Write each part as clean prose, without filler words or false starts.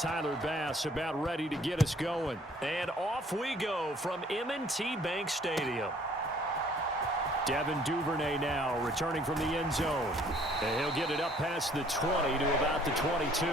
Tyler Bass about ready to get us going. And off we go from M&T Bank Stadium. Devin Duvernay now returning from the end zone. And he'll get it up past the 20 to about the 22.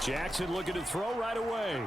Jackson looking to throw right away.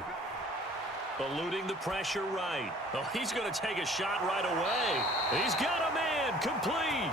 Eluding the pressure right. Oh, he's going to take a shot right away. He's got a man complete.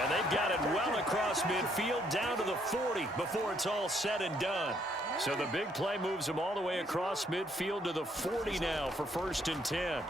And they've got it well across midfield down to the 40 before it's all said and done. So the big play moves him all the way across midfield to the 40 now for 1st and 10.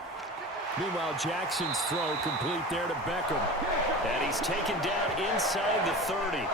Meanwhile, Jackson's throw complete there to Beckham. And he's taken down inside the 30.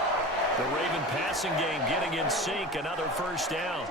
The Raven passing game getting in sync. Another 1st down.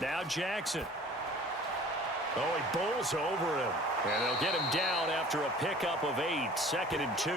Now Jackson. Oh, he bowls over him. And they'll get him down after a pickup of 8. 2nd and 2.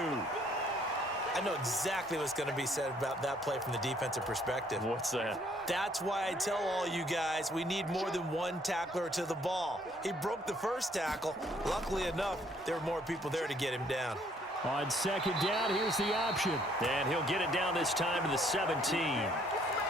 I know exactly what's going to be said about that play from the defensive perspective. What's that? That's why I tell all you guys we need more than one tackler to the ball. He broke the first tackle. Luckily enough, there were more people there to get him down. On 2nd down, here's the option. And he'll get it down this time to the 17.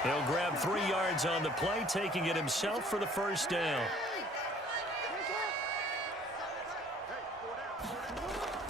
He'll grab 3 yards on the play, taking it himself for the 1st down.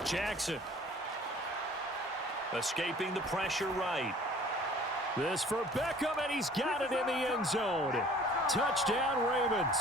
Jackson. Escaping the pressure right. This for Beckham, and he's got it in the end zone. Touchdown, Ravens.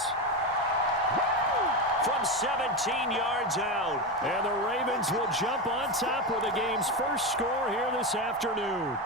From 17 yards out. And the Ravens will jump on top with the game's first score here this afternoon.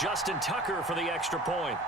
Justin Tucker for the extra point.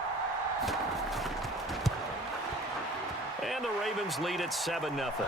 And the Ravens lead at 7-0.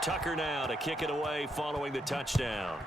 Tucker now to kick it away following the touchdown.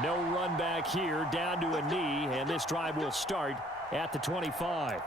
No run back here, down to a knee, and this drive will start at the 25.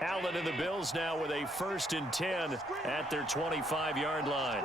Allen and the Bills now with a 1st and 10 at their 25-yard line.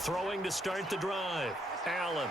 Throwing to start the drive. Allen.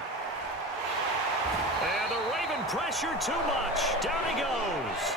And the Raven pressure too much. Down he goes.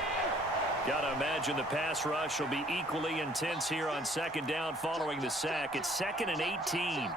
Got to imagine the pass rush will be equally intense here on 2nd down following the sack. It's 2nd and 18.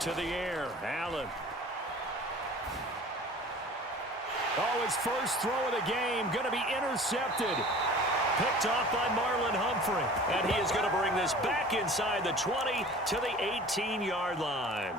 To the air. Allen. Oh, his first throw of the game going to be intercepted. Picked off by Marlon Humphrey. And he is going to bring this back inside the 20 to the 18-yard line.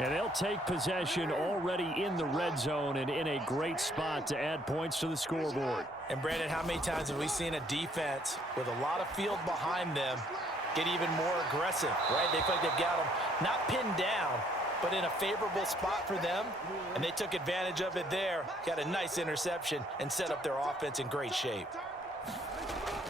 And they'll take possession already in the red zone and in a great spot to add points to the scoreboard. And, Brandon, how many times have we seen a defense with a lot of field behind them get even more aggressive, right? They feel like they've got them not pinned down, but in a favorable spot for them, and they took advantage of it there, got a nice interception, and set up their offense in great shape.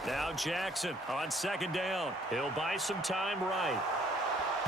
Now Jackson on 2nd down. He'll buy some time right.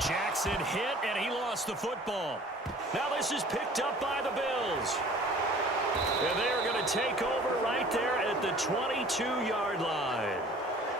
Jackson hit, and he lost the football. Now this is picked up by the Bills. And they're going to take over right there at the 22-yard line.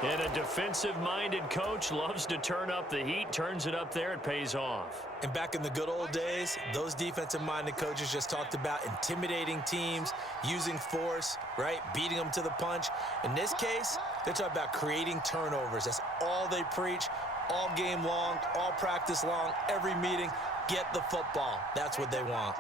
And a defensive-minded coach loves to turn up the heat, turns it up there, it pays off. And back in the good old days, those defensive-minded coaches just talked about intimidating teams, using force, right, beating them to the punch. In this case, they're talking about creating turnovers. That's all they preach, all game long, all practice long, every meeting. Get the football. That's what they want.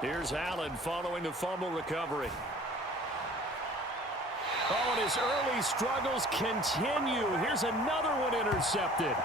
Here's Allen following the fumble recovery. Oh, and his early struggles continue. Here's another one intercepted.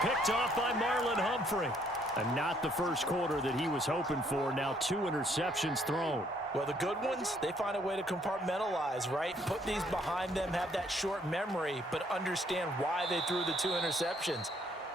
Picked off by Marlon Humphrey. And not the first quarter that he was hoping for. Now 2 interceptions thrown. Well, the good ones, they find a way to compartmentalize, right? Put these behind them, have that short memory, but understand why they threw the 2 interceptions.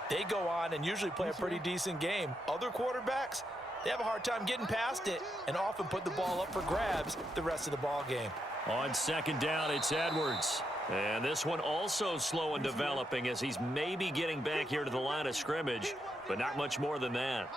They go on and usually play a pretty decent game. Other quarterbacks, they have a hard time getting past it and often put the ball up for grabs the rest of the ball game. On second down, it's Edwards. And this one also slow and developing as he's maybe getting back here to the line of scrimmage, but not much more than that.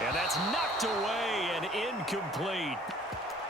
And that's knocked away and incomplete.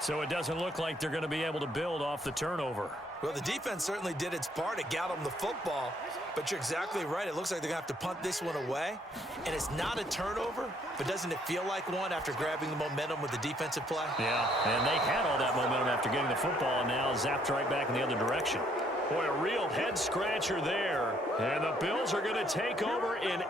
So it doesn't look like they're going to be able to build off the turnover. Well, the defense certainly did its part to get them the football, but you're exactly right. It looks like they're going to have to punt this one away, and it's not a turnover, but doesn't it feel like one after grabbing the momentum with the defensive play? Yeah, and they had all that momentum after getting the football, and now zapped right back in the other direction. Boy, a real head-scratcher there. And the Bills are going to take over in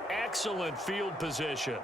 excellent field position.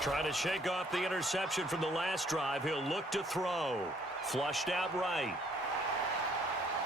Trying to shake off the interception from the last drive. He'll look to throw. Flushed out right.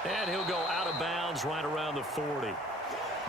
And he'll go out of bounds right around the 40.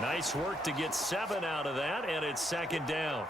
Nice work to get 7 out of that, and it's second down.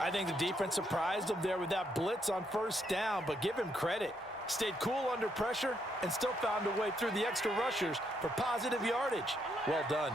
I think the defense surprised him there with that blitz on first down, but give him credit. Stayed cool under pressure and still found a way through the extra rushers for positive yardage. Well done.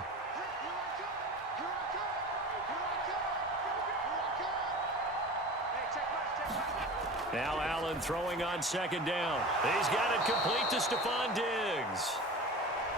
Now Allen throwing on second down. He's got it complete to Stefen Diggs.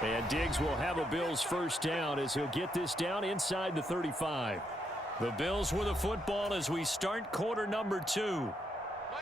And Diggs will have a Bills first down as he'll get this down inside the 35. The Bills with a football as we start quarter number 2.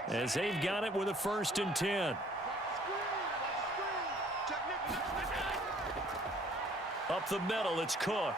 As they've got it with a 1st and 10. Up the middle, it's Cook.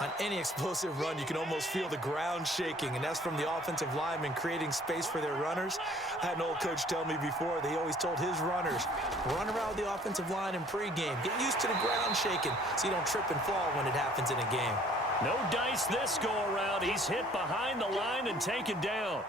On any explosive run, you can almost feel the ground shaking, and that's from the offensive linemen creating space for their runners. I had an old coach tell me before, they always told his runners, run around the offensive line in pregame. Get used to the ground shaking so you don't trip and fall when it happens in a game. No dice this go-around. He's hit behind the line and taken down.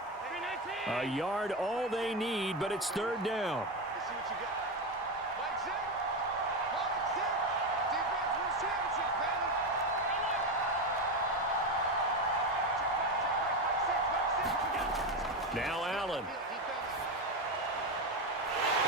A yard all they need, but it's 3rd down. Now Allen.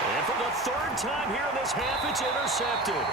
And for the 3rd time here in this half, it's intercepted.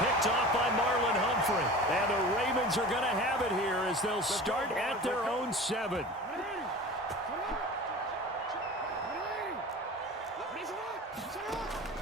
Picked off by Marlon Humphrey. And the Ravens are going to have it here as they'll start at their own 7.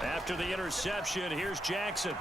After the interception, here's Jackson.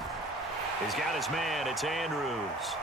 He's got his man. It's Andrews.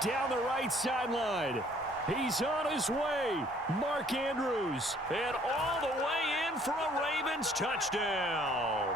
Down the right sideline. He's on his way. Mark Andrews. And all the way in for a Ravens touchdown.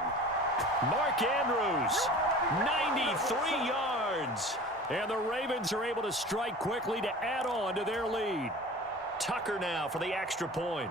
Mark Andrews, 93 yards. And the Ravens are able to strike quickly to add on to their lead. Tucker now for the extra point.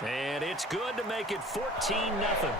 And it's good to make it 14-0.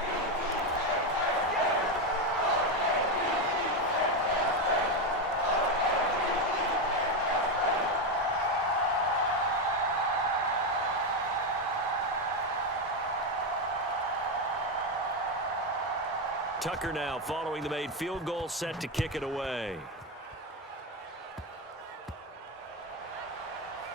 Tucker now following the made field goal, set to kick it away.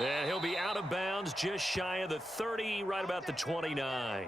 And he'll be out of bounds just shy of the 30, right about the 29.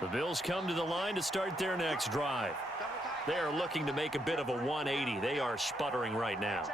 The Bills come to the line to start their next drive. They are looking to make a bit of a 180. They are sputtering right now.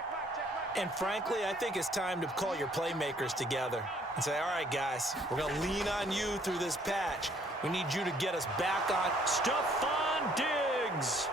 And frankly, I think it's time to call your playmakers together and say, all right, guys, we're going to lean on you through this patch. We need you to get us back on. Stefen Diggs.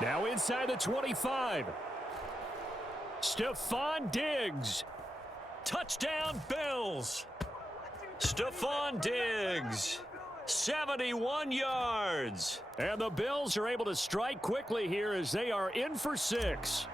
Now inside the 25. Stefen Diggs. Touchdown, Bills. Stefen Diggs. 71 yards. And the Bills are able to strike quickly here as they are in for 6.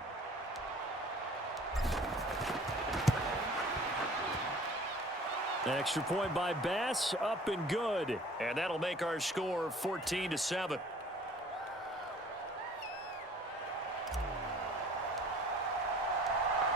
Extra point by Bass, up and good. And that'll make our score 14-7.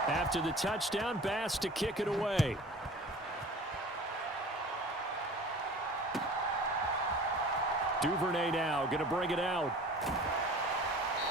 After the touchdown, Bass to kick it away. Duvernay now going to bring it out.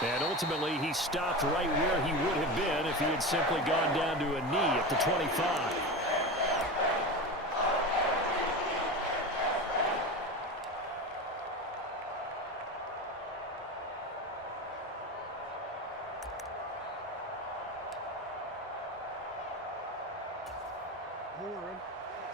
And ultimately, he stopped right where he would have been if he had simply gone down to a knee at the 25.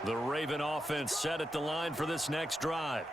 The Raven offense set at the line for this next drive.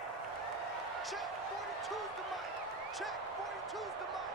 Check, 42's the mic. Check, 42's the mic.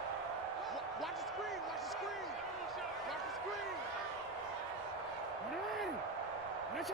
Watch the screen, watch the screen. Watch the screen. Mike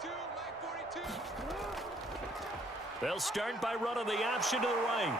42, Mike 42. They'll start by running the option to the right.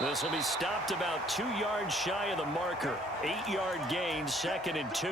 This will be stopped about 2 yards shy of the marker. 8-yard gain, 2nd and 2.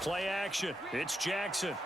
Play action. It's Jackson.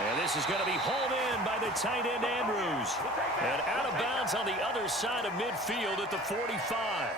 And this is going to be hauled in by the tight end Andrews. And out of bounds on the other side of midfield at the 45.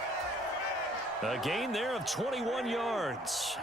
A gain there of 21 yards.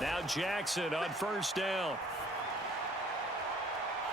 Now Jackson on first down.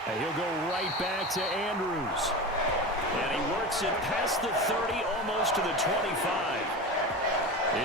And he'll go right back to Andrews. And he works it past the 30, almost to the 25.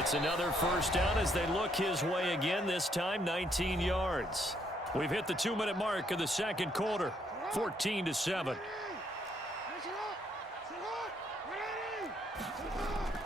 It's another first down as they look his way again, this time 19 yards. We've hit the 2-minute mark of the second quarter, 14-7.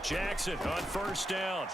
Jackson on first down.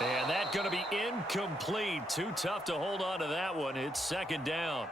And that's going to be incomplete. Too tough to hold on to that one. It's second down.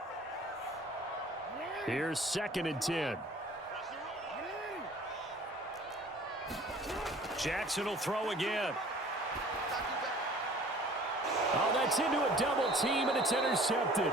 Here's 2nd and 10. Jackson will throw again. Oh, that's into a double team, and it's intercepted.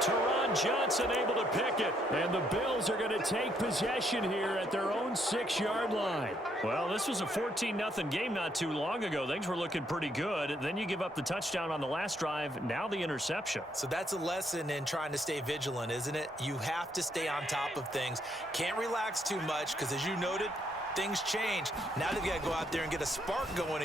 Teron Johnson able to pick it. And the Bills are going to take possession here at their own 6-yard line. Well, this was a 14-0 game not too long ago. Things were looking pretty good. Then you give up the touchdown on the last drive. Now the interception. So that's a lesson in trying to stay vigilant, isn't it? You have to stay on top of things. Can't relax too much because, as you noted, things change. Now they've got to go out there and get a spark going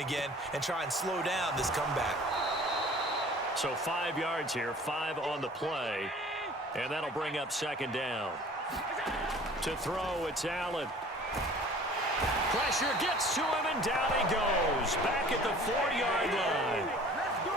again and try and slow down this comeback. So 5 yards here, 5 on the play. And that'll bring up second down. To throw, it's Allen. Pressure gets to him, and down he goes. Back at the 4-yard line.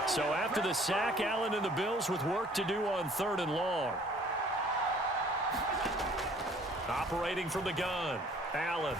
So after the sack, Allen and the Bills with work to do on 3rd and long. Operating from the gun, Allen.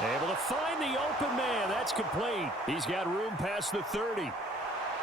Able to find the open man. That's complete. He's got room past the 30.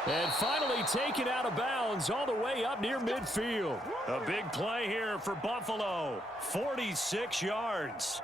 And finally taken out of bounds all the way up near midfield. A big play here for Buffalo. 46 yards.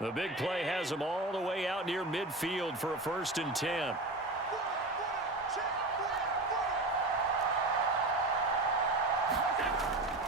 The big play has them all the way out near midfield for a 1st and 10.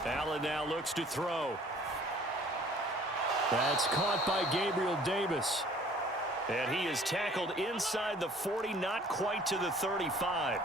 Allen now looks to throw. That's caught by Gabriel Davis. And he is tackled inside the 40, not quite to the 35.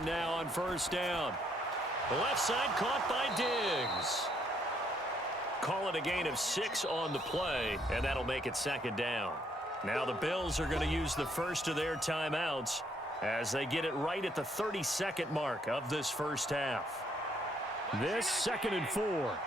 Allen now on first down. The left side caught by Diggs. Call it a gain of 6 on the play, and that'll make it second down. Now the Bills are going to use the first of their timeouts as they get it right at the 32nd mark of this first half. This 2nd and 4.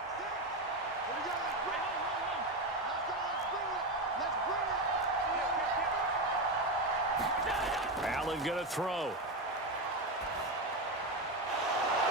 Allen going to throw.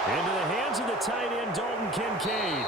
Into the hands of the tight end, Dalton Kincaid.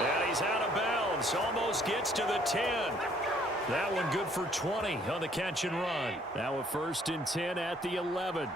And he's out of bounds. Almost gets to the 10. That one good for 20 on the catch and run. Now a 1st and 10 at the 11.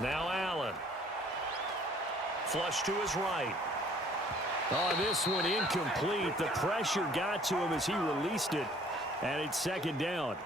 Now Allen. Flush to his right. Oh, this one incomplete. The pressure got to him as he released it. And it's 2nd down.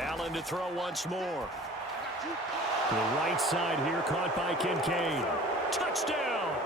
Allen to throw once more. To the right side here, caught by Kincaid. Touchdown!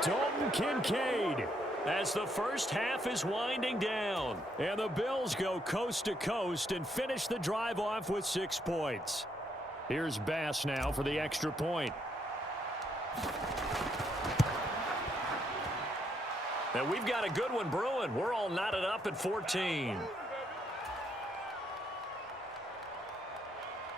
Dalton Kincaid. As the first half is winding down. And the Bills go coast to coast and finish the drive off with 6 points. Here's Bass now for the extra point. And we've got a good one brewing. We're all knotted up at 14.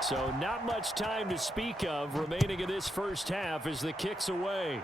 So not much time to speak of remaining in this first half as the kick's away.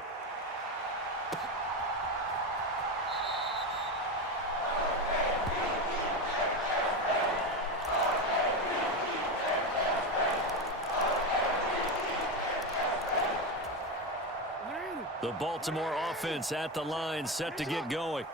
The Baltimore offense at the line, set to get going.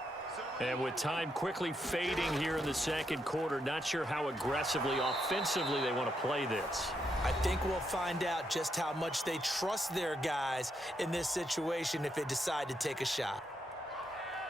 And with time quickly fading here in the second quarter, not sure how aggressively, offensively they want to play this. I think we'll find out just how much they trust their guys in this situation if they decide to take a shot.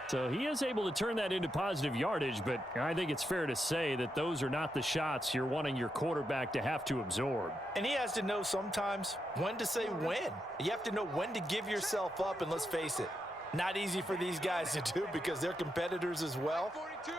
So he is able to turn that into positive yardage, but I think it's fair to say that those are not the shots you're wanting your quarterback to have to absorb. And he has to know sometimes when to say when. You have to know when to give yourself up, and let's face it, not easy for these guys to do because they're competitors as well.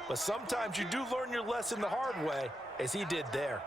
But sometimes you do learn your lesson the hard way, as he did there.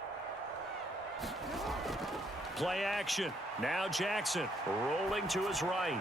Play action. Now Jackson rolling to his right.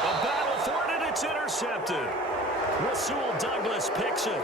A battle for it, and it's intercepted. Rasul Douglas picks it.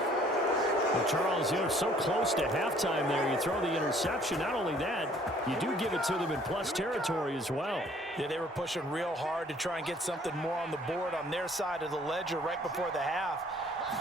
Well, Charles, you're so close to halftime there. You throw the interception. Not only that, you do give it to them in plus territory as well. Yeah, they were pushing real hard to try and get something more on the board on their side of the ledger right before the half.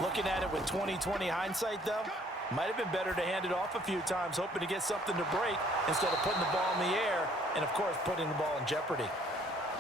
Looking at it with 20/20 hindsight, though, might have been better to hand it off a few times, hoping to get something to break instead of putting the ball in the air and, of course, putting the ball in jeopardy.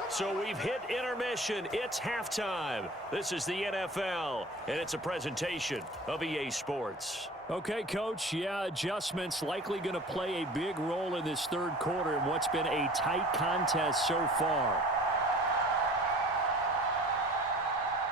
So we've hit intermission. It's halftime. This is the NFL, and it's a presentation of EA Sports. Okay, Coach, yeah, adjustments likely going to play a big role in this third quarter in what's been a tight contest so far.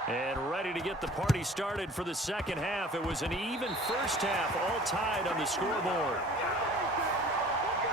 And ready to get the party started for the second half. It was an even first half, all tied on the scoreboard.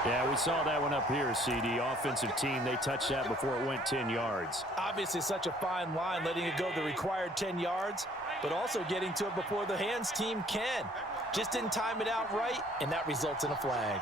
Yeah, we saw that one up here, CD. Offensive team, they touched that before it went 10 yards. Obviously such a fine line, letting it go the required 10 yards, but also getting to it before the hands team can. Just didn't time it out right, and that results in a flag.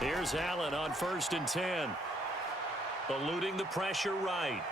Here's Allen on 1st and 10. Eluding the pressure right.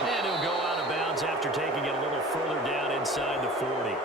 And he'll go out of bounds after taking it a little further down inside the 40.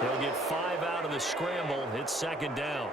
He'll get 5 out of the scramble. It's 2nd down.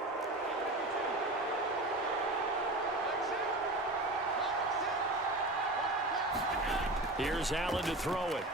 Here's Allen to throw it.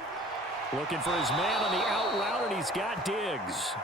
Looking for his man on the out route, and he's got Diggs.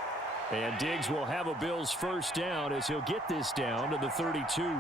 And Diggs will have a Bills first down as he'll get this down to the 32.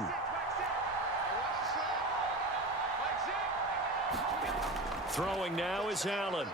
Throwing now is Allen.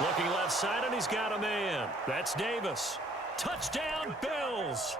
Looking left side, and he's got a man. That's Davis. Touchdown, Bills.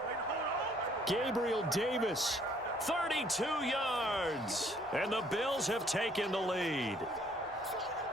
Gabriel Davis. 32 yards. And the Bills have taken the lead.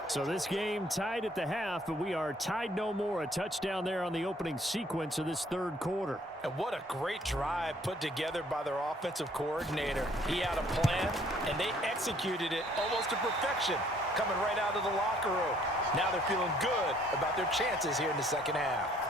So this game tied at the half, but we are tied no more. A touchdown there on the opening sequence of this third quarter. And what a great drive put together by their offensive coordinator. He had a plan, and they executed it almost to perfection, coming right out of the locker room. Now they're feeling good about their chances here in the second half.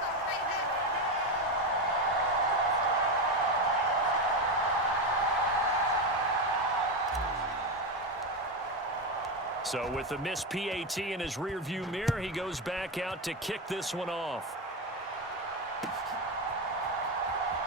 So with the missed PAT in his rearview mirror, he goes back out to kick this one off.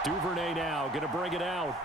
Duvernay now going to bring it out.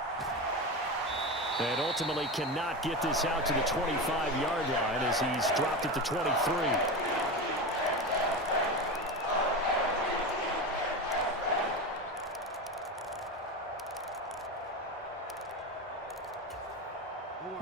And ultimately cannot get this out to the 25-yard line as he's dropped at the 23.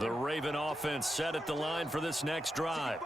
The Raven offense set at the line for this next drive.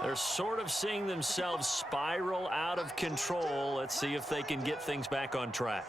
They're sort of seeing themselves spiral out of control. Let's see if they can get things back on track.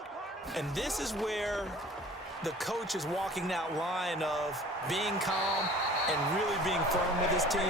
And this is where the coach is walking that line of being calm and really being firm with his team.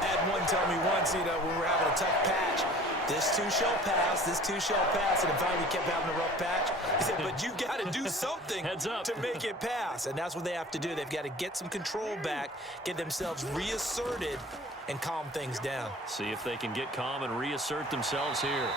I had one tell me once, when we were having a tough patch, this too shall pass, this too shall pass. And in fact, we kept having a rough patch. He said, but you got to do something to make it pass. And that's what they have to do. They've got to get some control back, get themselves reasserted, and calm things down. See if they can get calm and reassert themselves here.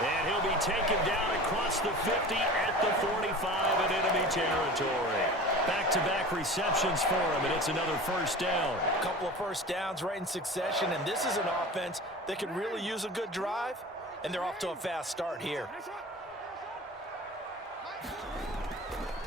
And he'll be taken down across the 50 at the 45 in enemy territory. Back-to-back receptions for him, and it's another first down. A couple of first downs right in succession, and this is an offense that could really use a good drive, and they're off to a fast start here.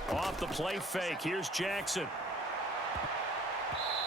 Off the play fake, here's Jackson.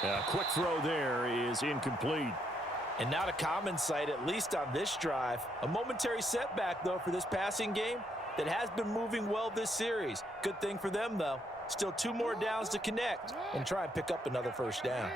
A quick throw there is incomplete. And not a common sight, at least on this drive. A momentary setback, though, for this passing game that has been moving well this series. Good thing for them, though. Still 2 more downs to connect and try and pick up another first down.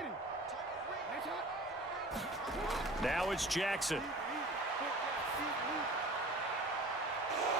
Now it's Jackson.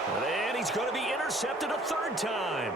And he's going to be intercepted a third time.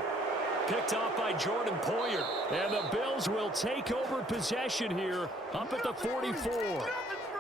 Picked off by Jordan Poyer. And the Bills will take over possession here up at the 44.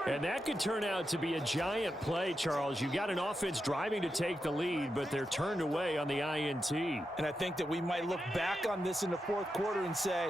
And that could turn out to be a giant play, Charles. You got an offense driving to take the lead, but they're turned away on the INT. And I think that we might look back on this in the fourth quarter and say,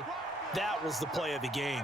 that was the play of the game.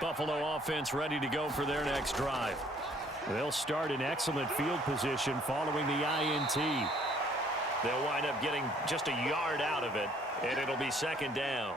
Buffalo offense ready to go for their next drive. They'll start in excellent field position following the INT. They'll wind up getting just a yard out of it, and it'll be second down.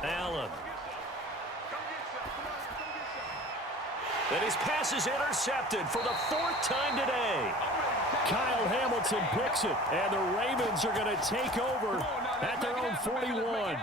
Allen. And his pass is intercepted for the 4th time today. Kyle Hamilton picks it, and the Ravens are going to take over at their own 41.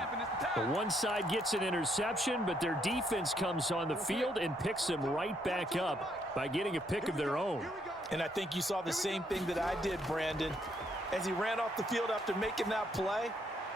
The one side gets an interception, but their defense comes on the field and picks them right back up by getting a pick of their own. And I think you saw the same thing that I did, Brandon. As he ran off the field after making that play,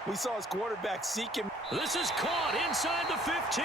we saw his quarterback seek him. This is caught inside the 15.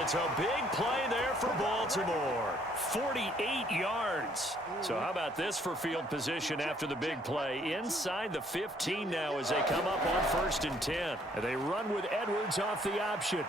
It's a big play there for Baltimore. 48 yards. So how about this for field position after the big play? Inside the 15 now as they come up on 1st and 10. And they run with Edwards off the option.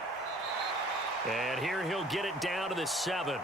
And here he'll get it down to the 7.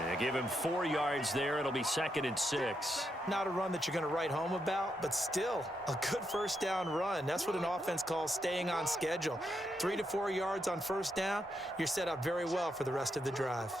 And give him 4 yards there. It'll be 2nd and 6. Not a run that you're going to write home about, but still a good first down run. That's what an offense calls staying on schedule. 3 to 4 yards on first down. You're set up very well for the rest of the drive.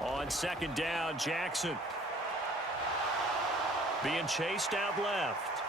On 2nd down, Jackson. Being chased out left.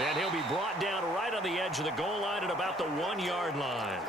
And he'll be brought down right on the edge of the goal line at about the 1-yard line.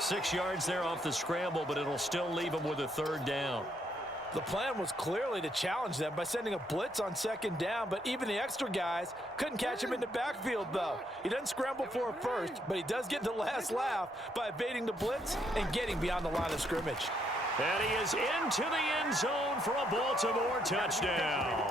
6 yards there off the scramble, but it'll still leave him with a 3rd down. The plan was clearly to challenge them by sending a blitz on 2nd down, but even the extra guys couldn't catch him in the backfield, though. He doesn't scramble for a first, but he does get the last laugh by evading the blitz and getting beyond the line of scrimmage. And he is into the end zone for a Baltimore touchdown.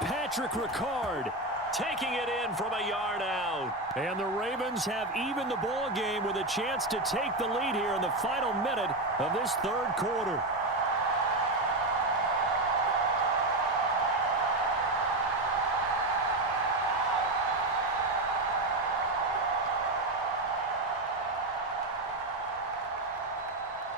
Patrick Ricard taking it in from a yard out. And the Ravens have evened the ball game with a chance to take the lead here in the final minute of this third quarter.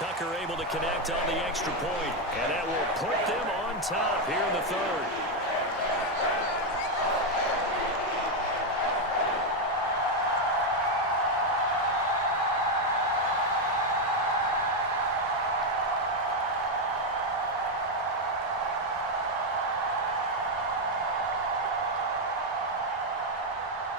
Tucker able to connect on the extra point, and that will put them on top here in the third.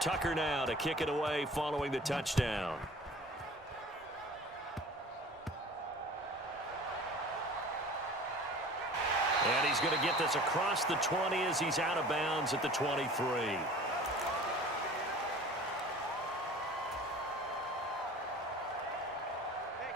Tucker now to kick it away following the touchdown. And he's going to get this across the 20 as he's out of bounds at the 23.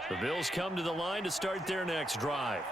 The Bills come to the line to start their next drive.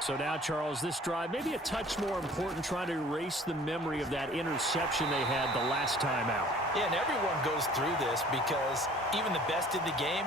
So now, Charles, this drive maybe a touch more important, trying to erase the memory of that interception they had the last time out. Yeah, and everyone goes through this because even the best in the game,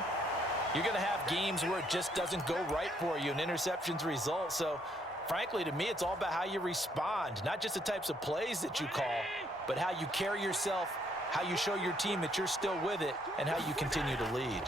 you're going to have games where it just doesn't go right for you, and interceptions result. So, frankly, to me, it's all about how you respond, not just the types of plays that you call, but how you carry yourself, how you show your team that you're still with it, and how you continue to lead.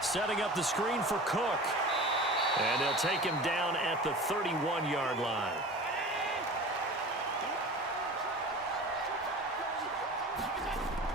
Setting up the screen for Cook. And they'll take him down at the 31-yard line.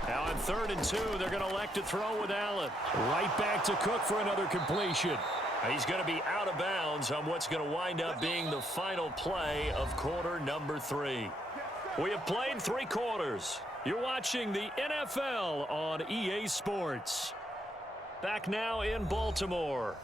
Now on 3rd and 2, they're going to elect to throw with Allen. Right back to Cook for another completion. He's going to be out of bounds on what's going to wind up being the final play of quarter number 3. We have played 3 quarters. You're watching the NFL on EA Sports. Back now in Baltimore.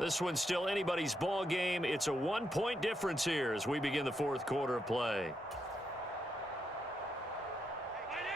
This one's still anybody's ball game. It's a 1-point difference here as we begin the 4th quarter of play.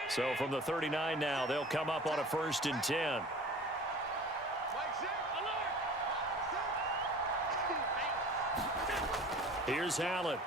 So from the 39 now, they'll come up on a 1st and 10. Here's Allen.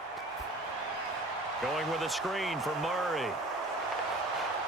Going with a screen for Murray.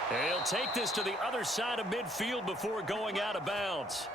And he'll take this to the other side of midfield before going out of bounds.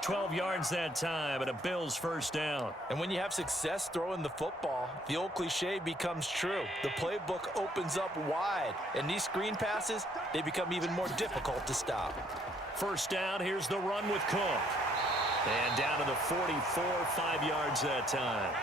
12 yards that time, and a Bills first down. And when you have success throwing the football, the old cliche becomes true. The playbook opens up wide, and these screen passes, they become even more difficult to stop. First down, here's the run with Cook. And down to the 44, 5 yards that time.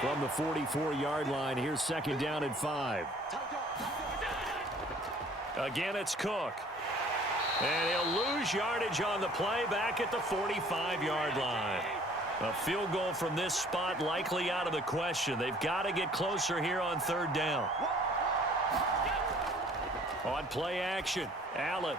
From the 44-yard line, here's 2nd down and 5. Again, it's Cook. And he'll lose yardage on the play back at the 45-yard line. A field goal from this spot likely out of the question. They've got to get closer here on 3rd down. On play action, Allen.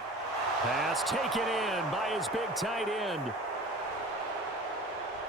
Pass taken in by his big tight end.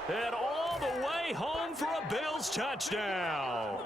And all the way home for a Bills touchdown.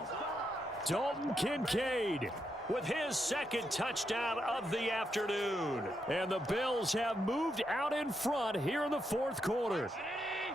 Dalton Kincaid with his 2nd touchdown of the afternoon. And the Bills have moved out in front here in the 4th quarter.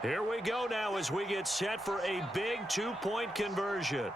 Here we go now as we get set for a big 2-point conversion.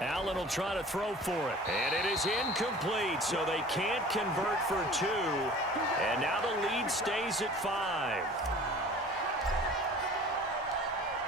Allen will try to throw for it. And it is incomplete, so they can't convert for 2. And now the lead stays at 5.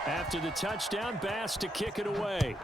After the touchdown, Bass to kick it away.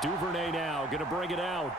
Duvernay now going to bring it out.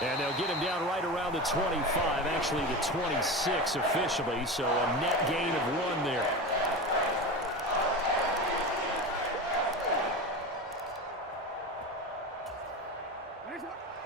And they'll get him down right around the 25, actually the 26 officially, so a net gain of 1 there.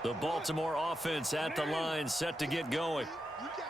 The Baltimore offense at the line, set to get going.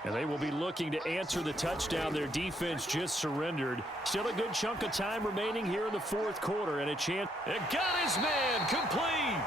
And they will be looking to answer the touchdown their defense just surrendered. Still a good chunk of time remaining here in the 4th quarter, and a chance. And got his man complete.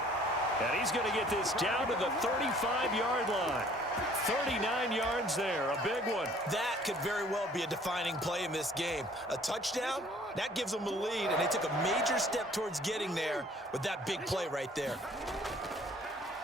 And he's going to get this down to the 35-yard line. 39 yards there, a big one. That could very well be a defining play in this game. A touchdown, that gives them a lead, and they took a major step towards getting there with that big play right there.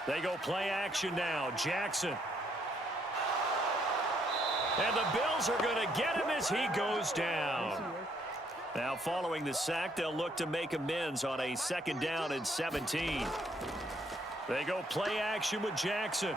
They go play action now. Jackson. And the Bills are going to get him as he goes down. Now following the sack, they'll look to make amends on a 2nd down and 17. They go play action with Jackson.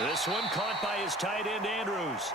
This one caught by his tight end, Andrews.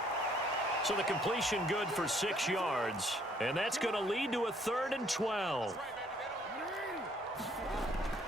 So the completion good for 6 yards. And that's going to lead to a 3rd and 12.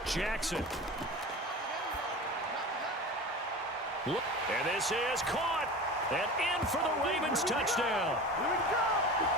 Jackson. And this is caught. And in for the Ravens touchdown.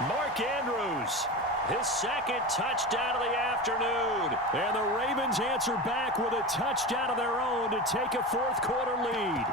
Mark Andrews, his second touchdown of the afternoon. And the Ravens answer back with a touchdown of their own to take a fourth quarter lead.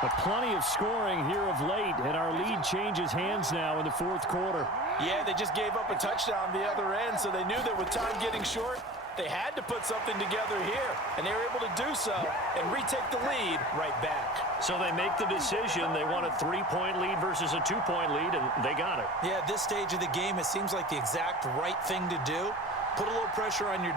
But plenty of scoring here of late, and our lead changes hands now in the fourth quarter. Yeah, they just gave up a touchdown the other end, so they knew that with time getting short, they had to put something together here, and they were able to do so and retake the lead right back. So they make the decision. They want a 3-point lead versus a 2-point lead, and they got it. Yeah, at this stage of the game, it seems like the exact right thing to do. Put a little pressure on your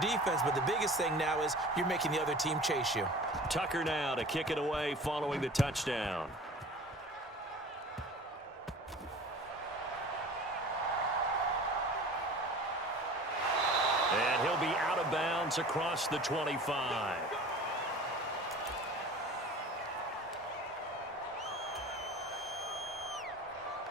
defense, but the biggest thing now is you're making the other team chase you. Tucker now to kick it away following the touchdown. And he'll be out of bounds across the 25.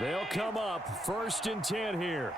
They'll come up 1st and 10 here.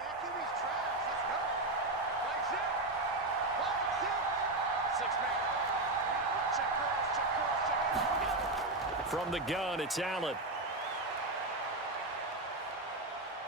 From the gun, it's Allen.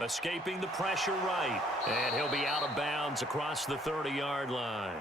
Escaping the pressure right. And he'll be out of bounds across the 30-yard line.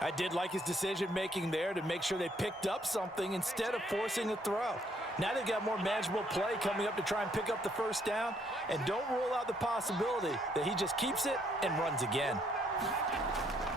I did like his decision-making there to make sure they picked up something instead of forcing a throw. Now they've got more manageable play coming up to try and pick up the first down, and don't rule out the possibility that he just keeps it and runs again.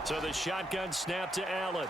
So the shotgun snap to Allen.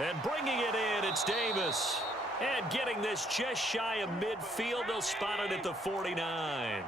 And bringing it in, it's Davis. And getting this just shy of midfield, they'll spot it at the 49.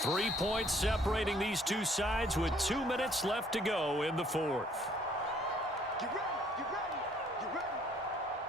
3 points separating these two sides with 2 minutes left to go in the fourth.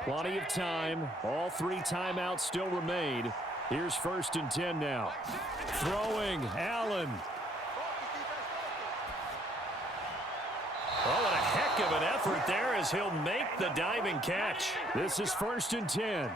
Plenty of time. All 3 timeouts still remain. Here's 1st and 10 now. Throwing, Allen. Oh, and a heck of an effort there as he'll make the diving catch. This is 1st and 10.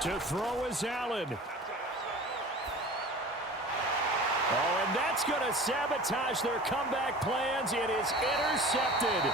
To throw is Allen. Oh, and that's going to sabotage their comeback plans. It is intercepted.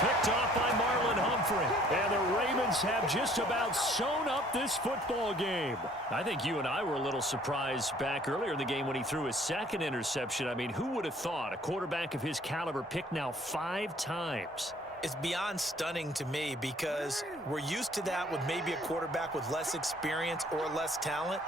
Picked off by Marlon Humphrey. And the Ravens have just about sewn up this football game. I think you and I were a little surprised back earlier in the game when he threw his second interception. I mean, who would have thought a quarterback of his caliber picked now 5 times? It's beyond stunning to me because we're used to that with maybe a quarterback with less experience or less talent.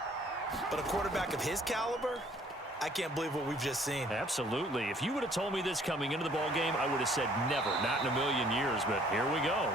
But a quarterback of his caliber, I can't believe what we've just seen. Absolutely. If you would have told me this coming into the ball game, I would have said never, not in a million years, but here we go.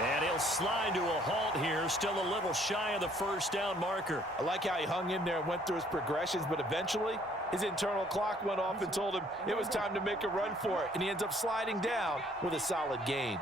And he'll slide to a halt here, still a little shy of the first down marker. I like how he hung in there and went through his progressions, but eventually his internal clock went off and told him it was time to make a run for it, and he ends up sliding down with a solid gain.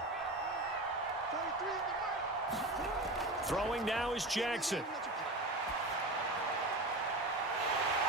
Throwing now is Jackson.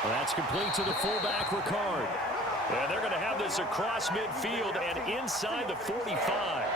Well, that's complete to the fullback, Ricard. And they're going to have this across midfield and inside the 45.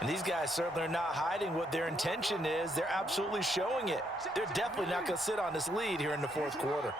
And these guys certainly are not hiding what their intention is. They're absolutely showing it. They're definitely not going to sit on this lead here in the fourth quarter.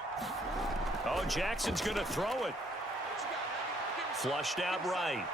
Oh, Jackson's going to throw it. Flushed out right.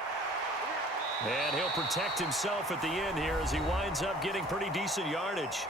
And he'll protect himself at the end here as he winds up getting pretty decent yardage.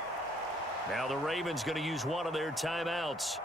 Now the Ravens going to use one of their timeouts.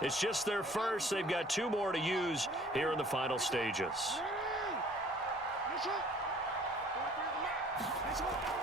It's just their first. They've got 2 more to use here in the final stages.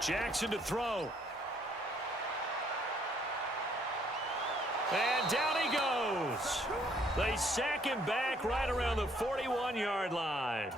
Jackson to throw. And down he goes. They sack him back right around the 41-yard line.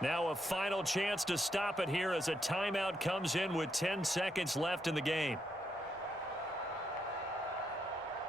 Now a final chance to stop it here as a timeout comes in with 10 seconds left in the game.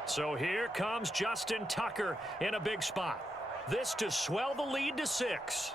So here comes Justin Tucker in a big spot. This to swell the lead to 6.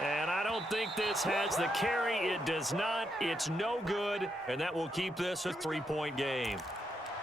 And I don't think this has the carry. It does not. It's no good. And that will keep this a 3-point game.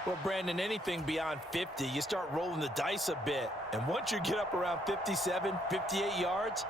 Well, Brandon, anything beyond 50, you start rolling the dice a bit. And once you get up around 57, 58 yards,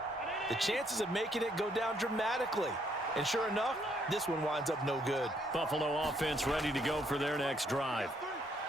the chances of making it go down dramatically. And sure enough, this one winds up no good. Buffalo offense ready to go for their next drive.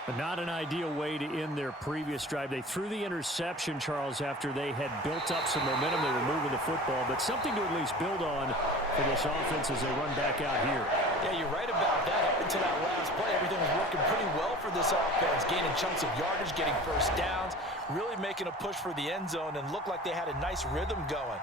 But not an ideal way to end their previous drive. They threw the interception, Charles, after they had built up some momentum. They were moving the football, but something to at least build on for this offense as they run back out here. Yeah, you're right about that. Up until that last play, everything was working pretty well for this offense, gaining chunks of yardage, getting first downs, really making a push for the end zone, and looked like they had a nice rhythm going.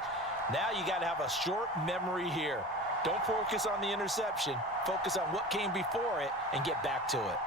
Now you got to have a short memory here. Don't focus on the interception. Focus on what came before it and get back to it.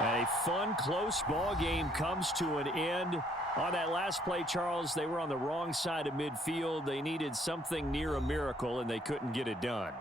A fun, close ball game comes to an end. On that last play, Charles, they were on the wrong side of midfield. They needed something near a miracle, and they couldn't get it done.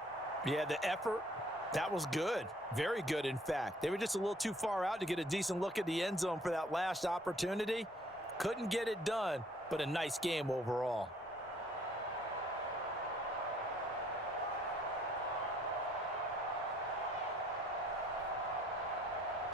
Yeah, the effort, that was good. Very good, in fact. They were just a little too far out to get a decent look at the end zone for that last opportunity. Couldn't get it done, but a nice game overall.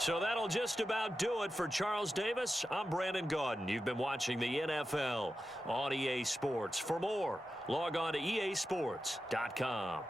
So that'll just about do it for Charles Davis. I'm Brandon Gaudin. You've been watching the NFL on EA Sports. For more, log on to easports.com.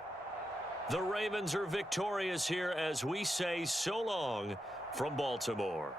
The Ravens are victorious here as we say so long from Baltimore.